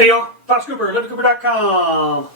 Hey y'all, Pop's Cooper, LivingCooper.com.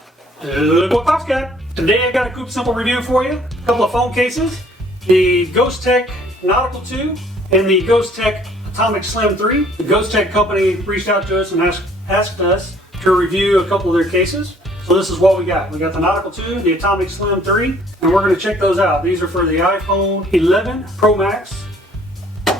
Look what Pop's got. Today I got a Coop Simple review for you. A couple of phone cases. The GHOSTEK Nautical 2 and the GHOSTEK Atomic Slim 3. The GHOSTEK company reached out to us and asked us to review a couple of their cases. So this is what we got. We got the Nautical 2, the Atomic Slim 3, and we're going to check those out. These are for the iPhone 11 Pro Max.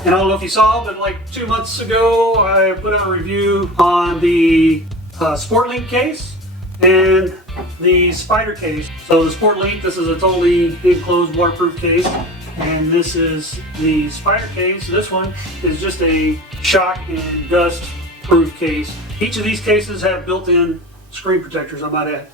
And I don't know if you saw, but like 2 months ago, I put out a review on the SportLink case and the Spider case. So the SportLink, this is a totally enclosed waterproof case, and this is the Spider case. This one is just a shock and dust proof case. Each of these cases have built-in screen protectors, I might add.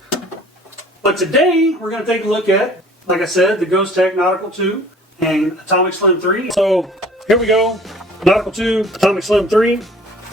But today, we're going to take a look at, like I said, the GHOSTEK Nautical 2 and Atomic Slim 3. So here we go, Nautical 2, Atomic Slim 3.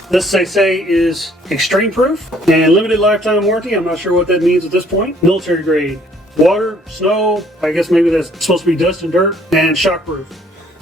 This, they say, is extreme proof and limited lifetime warranty. I'm not sure what that means at this point. Military grade. Water, snow, I guess maybe that's supposed to be dust and dirt, and shock proof.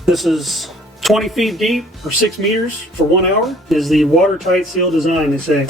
This is 20 feet deep or 6 meters for 1 hour. Is the watertight seal design, they say.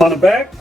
On the back,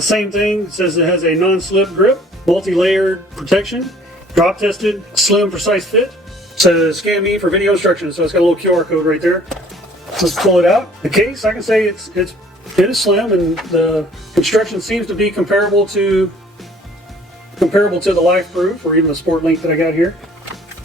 same thing. It says it has a non-slip grip, multi-layered protection, drop tested, slim, precise fit. It says scan me for video instructions, so it's got a little QR code right there. Let's pull it out. The case, I can say it is slim, and the construction seems to be comparable to the LifeProof or even the SportLink that I got here.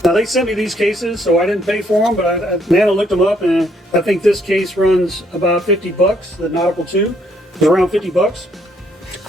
Now they sent me these cases, so I didn't pay for them, but I looked them up, and I think this case runs about 50 bucks. The Nautical 2 is around 50 bucks.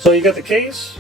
So you got the case,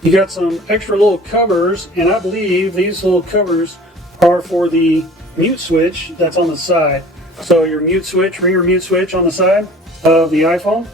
you got some extra little covers, and I believe these little covers are for the mute switch that's on the side. So your mute switch, ringer mute switch on the side of the iPhone.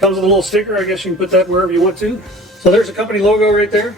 Comes with a little sticker. I guess you can put that wherever you want to. So there's a company logo right there.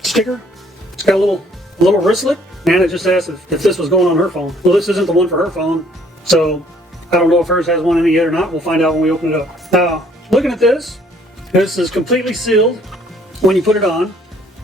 Sticker. It's got a little wristlet. And it just asked if this was going on her phone. Well, this isn't the one for her phone. So I don't know if hers has one in it yet or not. We'll find out when we open it up. Now, looking at this is completely sealed when you put it on.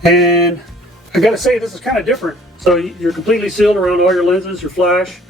And I gotta say, this is kind of different. So you're completely sealed around all your lenses, your flash,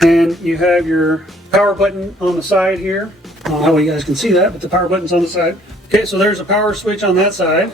and you have your power button on the side here. I don't know how you guys can see that, but the power button's on the side. Okay, so there's a power switch on that side.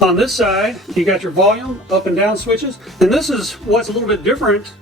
On this side, you got your volume up and down switches. And this is what's a little bit different.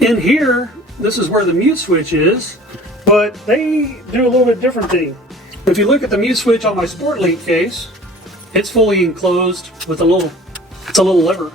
In here, this is where the mute switch is, but they do a little bit different thing. If you look at the mute switch on my SportLink case, it's fully enclosed with a little lever.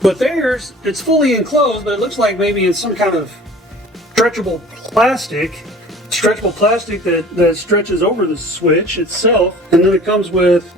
But theirs, it's fully enclosed, but it looks like maybe it's some kind of stretchable plastic that stretches over the switch itself. And then it comes with,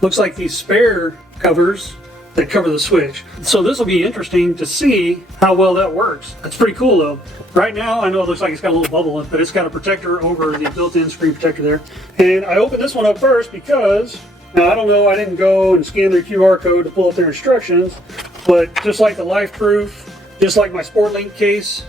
looks like these spare covers that cover the switch. So this will be interesting to see how well that works. That's pretty cool though. Right now, I know it looks like it's got a little bubble in it, but it's got a protector over the built-in screen protector there. And I opened this one up first because, now I don't know, I didn't go and scan their QR code to pull up their instructions, but just like the LifeProof, just like my SportLink case,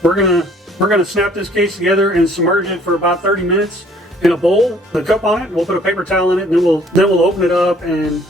we're gonna snap this case together and submerge it for about 30 minutes in a bowl, put a cup on it, and we'll put a paper towel in it, and then we'll open it up and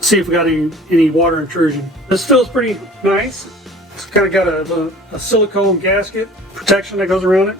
see if we got any water intrusion. This feels pretty nice. It's kind of got a silicone gasket protection that goes around it.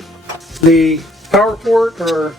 The power port or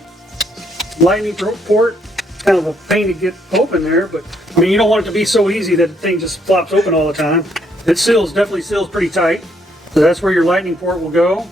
lightning port, kind of a pain to get open there, but I mean, you don't want it to be so easy that the thing just flops open all the time. It definitely seals pretty tight. So that's where your lightning port will go.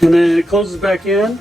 And then it closes back in,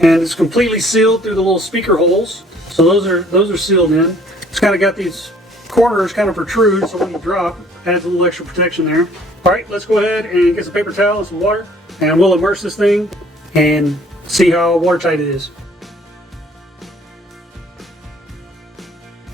and it's completely sealed through the little speaker holes. So those are sealed in. It's kind of got these corners kind of protrude, so when you drop, it adds a little extra protection there. All right, let's go ahead and get some paper towel and some water, and we'll immerse this thing and see how watertight it is.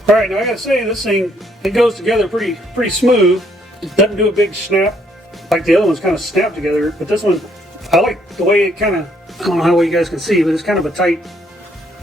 All right, now I gotta say, this thing, it goes together pretty smooth. It doesn't do a big snap like the other ones kind of snap together, but this one, I like the way it kind of, I don't know how well you guys can see, but it's kind of a tight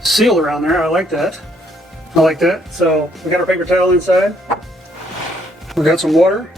seal around there. I like that. So we got our paper towel inside. We got some water.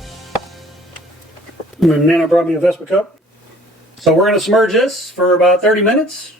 And then Nana brought me a Vespa cup. So we're gonna submerge this for about 30 minutes,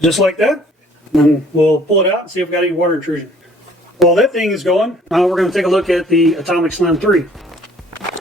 just like that. And we'll pull it out and see if we got any water intrusion. While that thing is going, now we're gonna take a look at the Atomic Slim 3.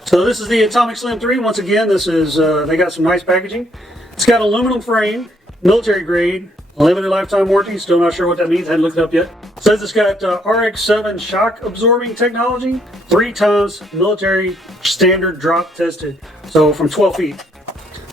So this is the Atomic Slim 3. Once again, this is they got some nice packaging. It's got aluminum frame, military grade, limited lifetime warranty. Still not sure what that means. I hadn't looked it up yet. It says it's got RX7 shock absorbing technology, 3 times military standard drop tested. So from 12 feet.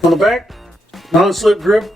On the back, non-slip grip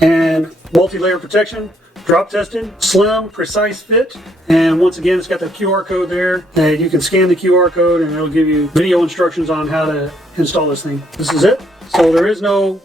and multi-layer protection. Drop tested, slim, precise fit, and once again it's got the QR code there. You can scan the QR code and it'll give you video instructions on how to install this thing. This is it. So there is no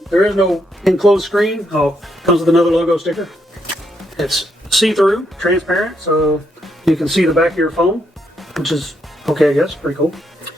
enclosed screen. Oh, comes with another logo sticker. It's see-through, transparent, so you can see the back of your phone, which is okay, I guess, pretty cool.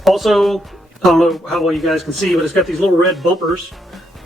Also, I don't know how well you guys can see, but it's got these little red bumpers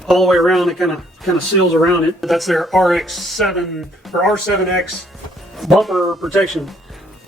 all the way around. It kind of seals around it. That's their RX7 or R7X bumper protection.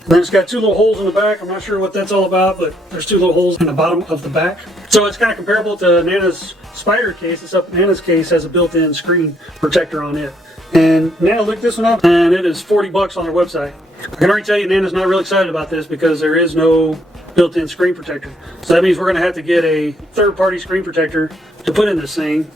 And then it's got 2 little holes in the back. I'm not sure what that's all about, but there's 2 little holes in the bottom of the back. So it's kind of comparable to Nana's Spider case, except Nana's case has a built-in screen protector on it. And Nana looked this one up, and it is $40 on their website. I can already tell you Nana's not really excited about this because there is no built-in screen protector. So that means we're going to have to get a third-party screen protector to put in this thing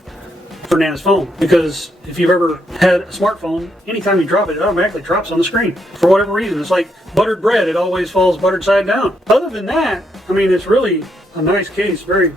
for Nana's phone, because if you've ever had a smartphone, anytime you drop it, it automatically drops on the screen for whatever reason. It's like buttered bread, it always falls buttered side down. Other than that, I mean, it's really a nice case, very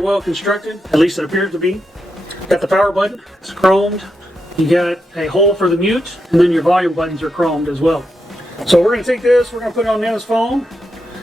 well constructed, at least it appears to be. Got the power button, it's chromed. You got a hole for the mute, and then your volume buttons are chromed as well. So we're going to take this, we're going to put it on Nana's phone,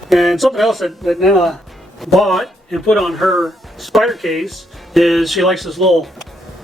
and something else that Nana bought and put on her Spider case is she likes this little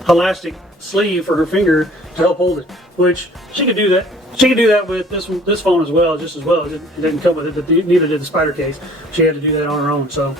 elastic sleeve for her finger to help hold it, which she could do that. She could do that with this phone as well, just as well. It didn't come with it, but neither did the Spider case. She had to do that on her own. So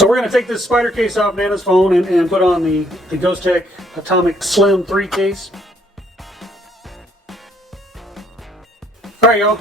we're going to take this Spider case off Nana's phone and put on the GHOSTEK Atomic Slim 3 case. All right, y'all.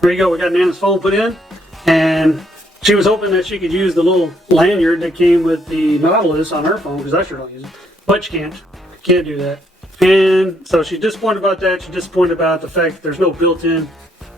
There you go. We got Nana's phone put in, and she was hoping that she could use the little lanyard that came with the Nautilus on her phone, because I sure don't use it. But she can't do that. And so she's disappointed about that. She's disappointed about the fact that there's no built-in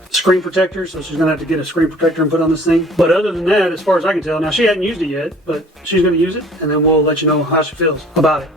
screen protector, so she's going to have to get a screen protector and put on this thing. But other than that, as far as I can tell, now she hadn't used it yet, but she's going to use it, and then we'll let you know how she feels about it.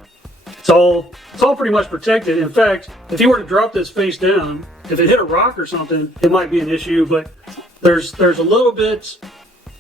It's all pretty much protected. In fact, if you were to drop this face down, if it hit a rock or something, it might be an issue, but there's a little bit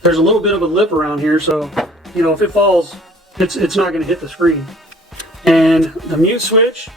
of a lip around here, so you know, if it falls, it's not going to hit the screen. And the mute switch,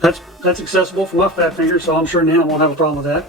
that's accessible for my fat finger, so I'm sure Nana won't have a problem with that.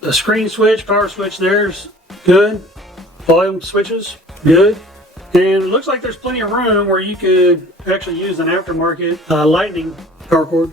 The screen switch, power switch, there's good. Volume switches, good. And it looks like there's plenty of room where you could actually use an aftermarket lightning power cord.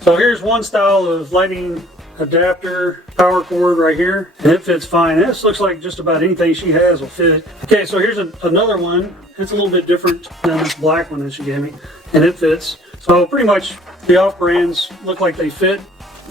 So here's one style of lightning adapter power cord right here, and it fits fine. This looks like just about anything she has will fit. Okay, so here's another one. It's a little bit different than this black one that she gave me, and it fits. So pretty much the off-brands look like they fit,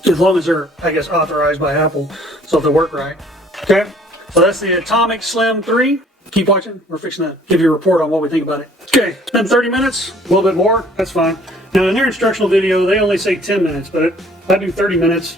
as long as they're, I guess, authorized by Apple, so if they work right. Okay, so that's the Atomic Slim 3. Keep watching. We're fixing to give you a report on what we think about it. Okay, it's been 30 minutes, a little bit more. That's fine. Now in their instructional video, they only say 10 minutes, but I do 30 minutes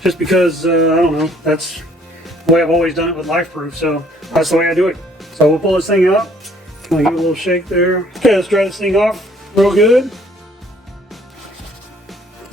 just because, I don't know, that's the way I've always done it with LifeProof, so that's the way I do it. So we'll pull this thing out. I'll give it a little shake there. Okay, let's dry this thing off real good.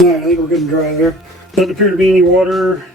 Alright, I think we're good and dry there. Doesn't appear to be any water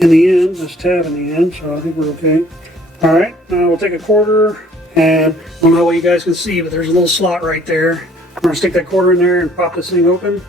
in the end, this tab in the end, so I think we're okay. Alright, now we'll take a quarter, and I don't know what you guys can see, but there's a little slot right there. We're going to stick that quarter in there and pop this thing open.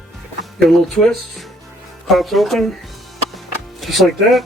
Get a little twist, pops open, just like that.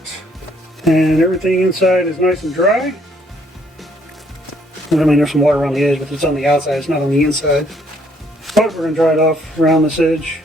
And everything inside is nice and dry. I mean, there's some water around the edge, but it's on the outside, it's not on the inside. But we're going to dry it off around this edge.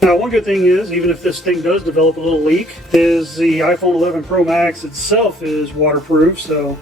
Now, one good thing is, even if this thing does develop a little leak, is the iPhone 11 Pro Max itself is waterproof, so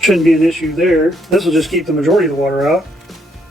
shouldn't be an issue there. This will just keep the majority of the water out.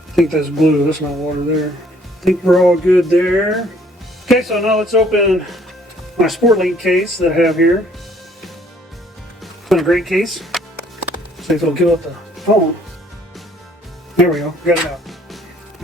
I think that's glue, that's not water there. I think we're all good there. Okay, so now let's open my SportLink case that I have here. It's been a great case. See if it'll give up the phone. There we go, got it out.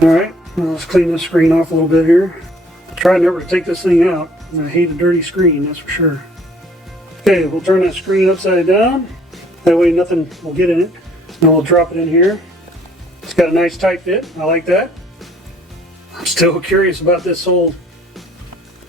Alright, let's clean this screen off a little bit here. Try never to take this thing out. I hate a dirty screen, that's for sure. Okay, we'll turn that screen upside down. That way nothing will get in it. And we'll drop it in here. It's got a nice tight fit. I like that. I'm still curious about this whole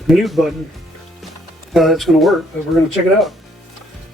mute button, how that's going to work, but we're going to check it out.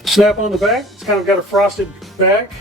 Snap on the back. It's kind of got a frosted back,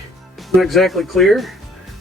not exactly clear.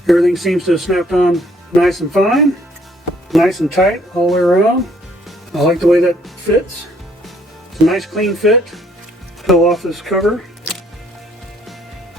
Everything seems to have snapped on nice and fine, nice and tight all the way around. I like the way that fits. It's a nice clean fit. Peel off this cover.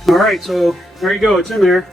Alright, so there you go, it's in there.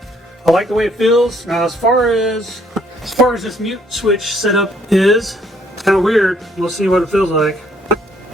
I like the way it feels. Now as far as this mute switch setup is, it's kind of weird. We'll see what it feels like.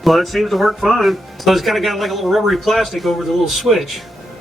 Well, it seems to work fine. So it's kind of got like a little rubbery plastic over the little switch,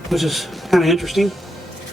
which is kind of interesting.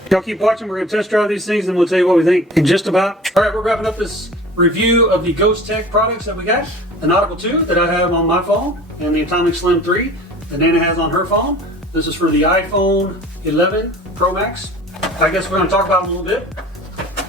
Y'all keep watching. We're going to test drive these things and we'll tell you what we think in just about. Alright, we're wrapping up this review of the GHOSTEK products that we got. The Nautical 2 that I have on my phone and the Atomic Slim 3 that Nana has on her phone. This is for the iPhone 11 Pro Max. I guess we're going to talk about them a little bit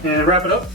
and wrap it up.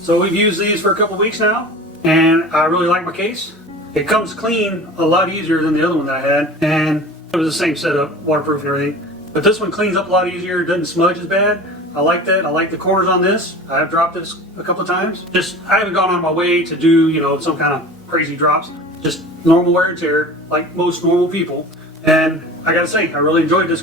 So we've used these for a couple weeks now and I really like my case. It comes clean a lot easier than the other one that I had, and it was the same setup, waterproof and everything. But this one cleans up a lot easier, doesn't smudge as bad. I like that. I like the corners on this. I have dropped this a couple of times. I haven't gone on my way to do, some kind of crazy drops. Just normal wear and tear, like most normal people. And I gotta say, I really enjoyed this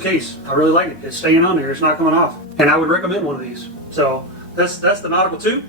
case. I really like it. It's staying on there. It's not coming off. And I would recommend one of these. So that's the Nautical 2.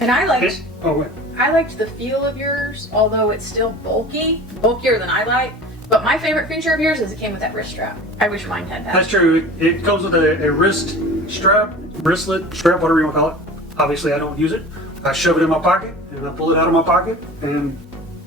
And I liked. Oh wait. I liked the feel of yours, although it's still bulkier than I like. But my favorite feature of yours is it came with that wrist strap. I wish mine had that. That's true. It comes with a wrist strap, wristlet strap, whatever you want to call it. Obviously, I don't use it. I shove it in my pocket and I pull it out of my pocket, and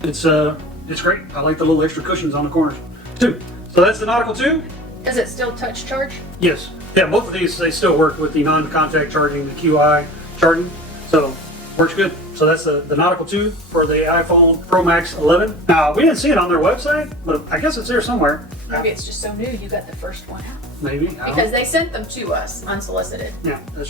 it's great. I like the little extra cushions on the corners too. So that's the Nautical 2. Does it still touch charge? Yes. Yeah, both of these, they still work with the non-contact charging, the QI charging. So works good. So that's the Nautical 2 for the iPhone Pro Max 11. Now, we didn't see it on their website, but I guess it's there somewhere. Maybe it's just so new you got the first one out. Maybe. Because they sent them to us unsolicited. Yeah, that's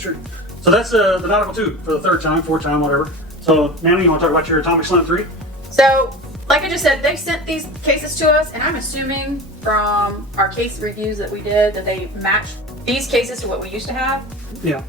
true. So that's the Nautical 2 for the third time, fourth time, whatever. So, Nana, you want to talk about your Atomic Slim 3? So, like I just said, they sent these cases to us, and I'm assuming from our case reviews that we did that they matched these cases to what we used to have. Yeah.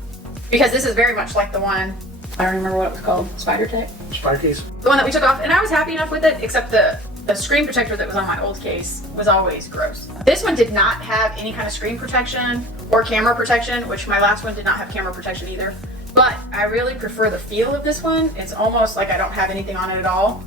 Because this is very much like the one, I don't remember what it was called, Spider Tech? Spider case. The one that we took off, and I was happy enough with it, except the screen protector that was on my old case was always gross. This one did not have any kind of screen protection or camera protection, which my last one did not have camera protection either. But I really prefer the feel of this one. It's almost like I don't have anything on it at all.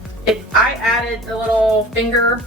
I added the little finger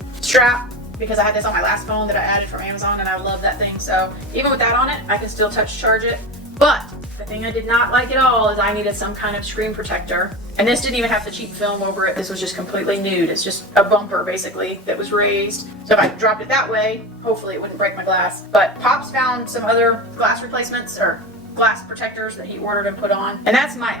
strap because I had this on my last phone that I added from Amazon, and I love that thing. So even with that on it, I can still touch charge it. But the thing I did not like at all is I needed some kind of screen protector. And this didn't even have the cheap film over it. This was just completely nude. It's just a bumper basically that was raised. So if I dropped it that way, hopefully it wouldn't break my glass. But Pop's found some other glass replacements or glass protectors that he ordered and put on. And that's my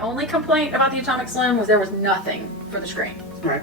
only complaint about the Atomic Slim was there was nothing for the screen. All right.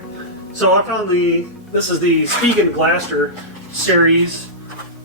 So I found this is the Spigen GLAStR series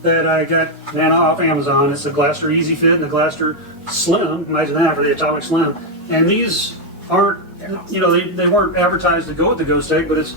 that I got off Amazon. It's the GLAStR EZFIT and the GLAStR Slim. Imagine that for the Atomic Slim. And these aren't, they weren't advertised to go with the GHOSTEK, but it's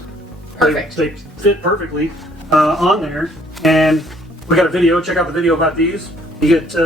perfect. They fit perfectly on there. And we got a video. Check out the video about these. You get 2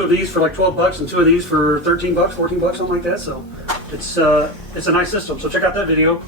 of these for like $12 and 2 of these for $13, $14, something like that. So it's a nice system. So check out that video.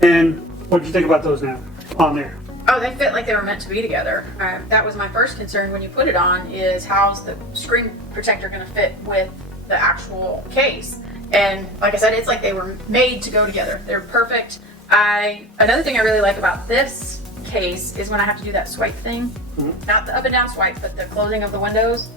And what did you think about those now on there? Oh, they fit like they were meant to be together. That was my first concern when you put it on is how's the screen protector going to fit with the actual case? And like I said, it's like they were made to go together. They're perfect. Another thing I really like about this case is when I have to do that swipe thing. Mm-hmm. Not the up and down swipe, but the closing of the windows.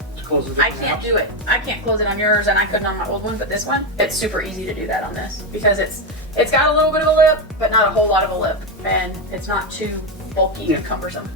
I can't do it. I can't close it on yours, and I couldn't on my old one, but this one, it's super easy to do that on this because it's got a little bit of a lip, but not a whole lot of a lip, and it's not too bulky and cumbersome.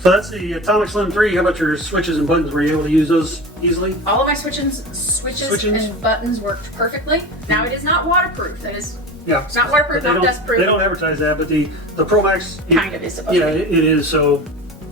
So that's the Atomic Slim 3. How about your switches and buttons? Were you able to use those easily? All of my switches and buttons worked perfectly. Now it is not waterproof. That is, it's not waterproof, not dustproof. They don't advertise that, but the Pro Max kind of is supposed to be. Yeah, it is. So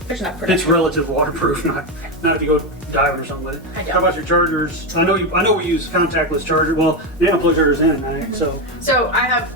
there's not protection. It's relative waterproof, not if you go diving or something with it. How about your chargers? I know we use contactless charger. Well, they don't plug chargers in, right? Mm-hmm. So I have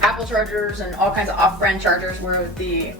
Apple chargers and all kinds of off-brand chargers where the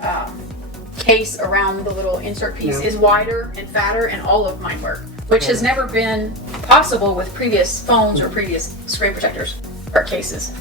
case around the little insert piece is wider and fatter, and all of mine work, which has never been possible with previous phones or previous screen protectors or cases.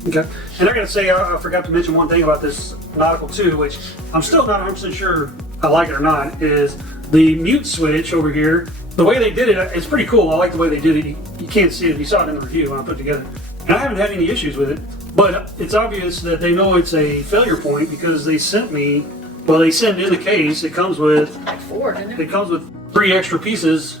Okay. And I gotta say, I forgot to mention one thing about this Nautical 2, which I'm still not 100% sure I like it or not, is the mute switch over here. The way they did it, it's pretty cool. I like the way they did it. You can't see it. You saw it in the review when I put it together. And I haven't had any issues with it, but it's obvious that they know it's a failure point because they sent me, well, they sent in the case. It comes with, Like 4, didn't it? it comes with 3 extra pieces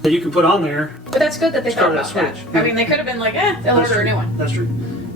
that you can put on there. But that's good that they thought that about that. switch. I mean, they could have been like, they'll That's order a true. new one. That's true.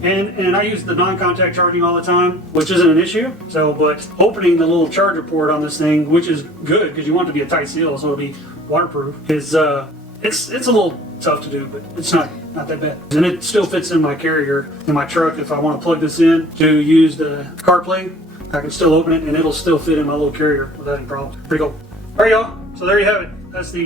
And I use the non-contact charging all the time, which isn't an issue. So, but opening the little charger port on this thing, which is good because you want it to be a tight seal, so it'll be waterproof, is it's a little tough to do, but it's not that bad. And it still fits in my carrier in my truck. If I want to plug this in to use the CarPlay, I can still open it and it'll still fit in my little carrier without any problems. Pretty cool. All right, y'all. So there you have it. That's the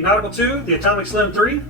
Nautical 2, the Atomic Slim 3.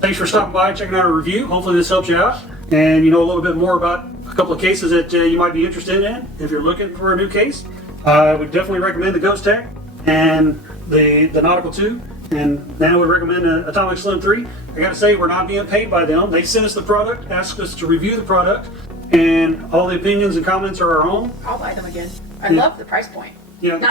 Thanks for stopping by and checking out our review. Hopefully this helps you out and you know a little bit more about a couple of cases that you might be interested in if you're looking for a new case. I would definitely recommend the GHOSTEK and the Nautical 2, and then I would recommend the Atomic Slim 3. I gotta say, we're not being paid by them. They sent us the product, asked us to review the product, and all the opinions and comments are our own. I'll buy them again. I love the price point. Yeah, the Not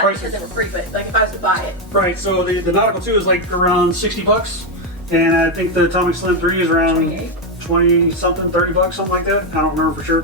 price because they were free, but like if I was to buy it. Right, so the Nautical 2 is like around 60 bucks, and I think the Atomic Slim 3 is around 28. 20 something, 30 bucks, something like that. I don't remember for sure.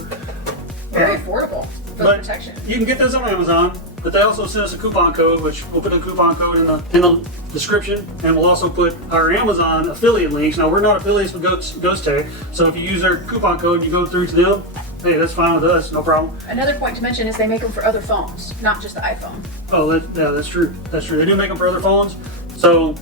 Very affordable for the But protection. you can get those on Amazon, but they also sent us a coupon code, which we'll put a coupon code in the description, and we'll also put our Amazon affiliate links. Now, we're not affiliates with GHOSTEK, so if you use their coupon code and you go through to them, hey, that's fine with us, no problem. Another point to mention is they make them for other phones, not just the iPhone. Oh, yeah, that's true. That's true. They do make them for other phones. So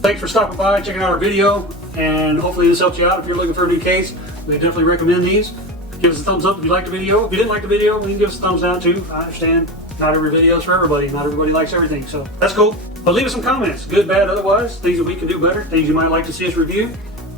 thanks for stopping by, checking out our video, and hopefully this helps you out. If you're looking for a new case, we definitely recommend these. Give us a thumbs up if you liked the video. If you didn't like the video, you can give us a thumbs down too. I understand not every video is for everybody. Not everybody likes everything, so that's cool. But leave us some comments, good, bad, otherwise, things that we can do better, things you might like to see us review,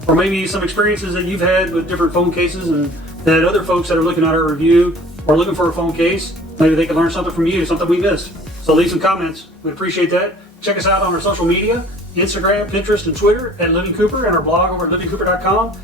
or maybe some experiences that you've had with different phone cases and that other folks that are looking at our review or looking for a phone case, maybe they can learn something from you, something we missed. So leave some comments. We'd appreciate that. Check us out on our social media, Instagram, Pinterest, and Twitter at LivingCooper, and our blog over at LivingCooper.com.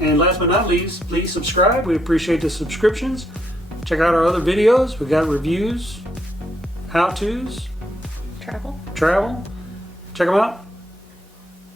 And last but not least, please subscribe. We appreciate the subscriptions. Check out our other videos. We've got reviews, how-tos, travel. Check them out.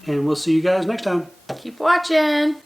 And we'll see you guys next time. Keep watching.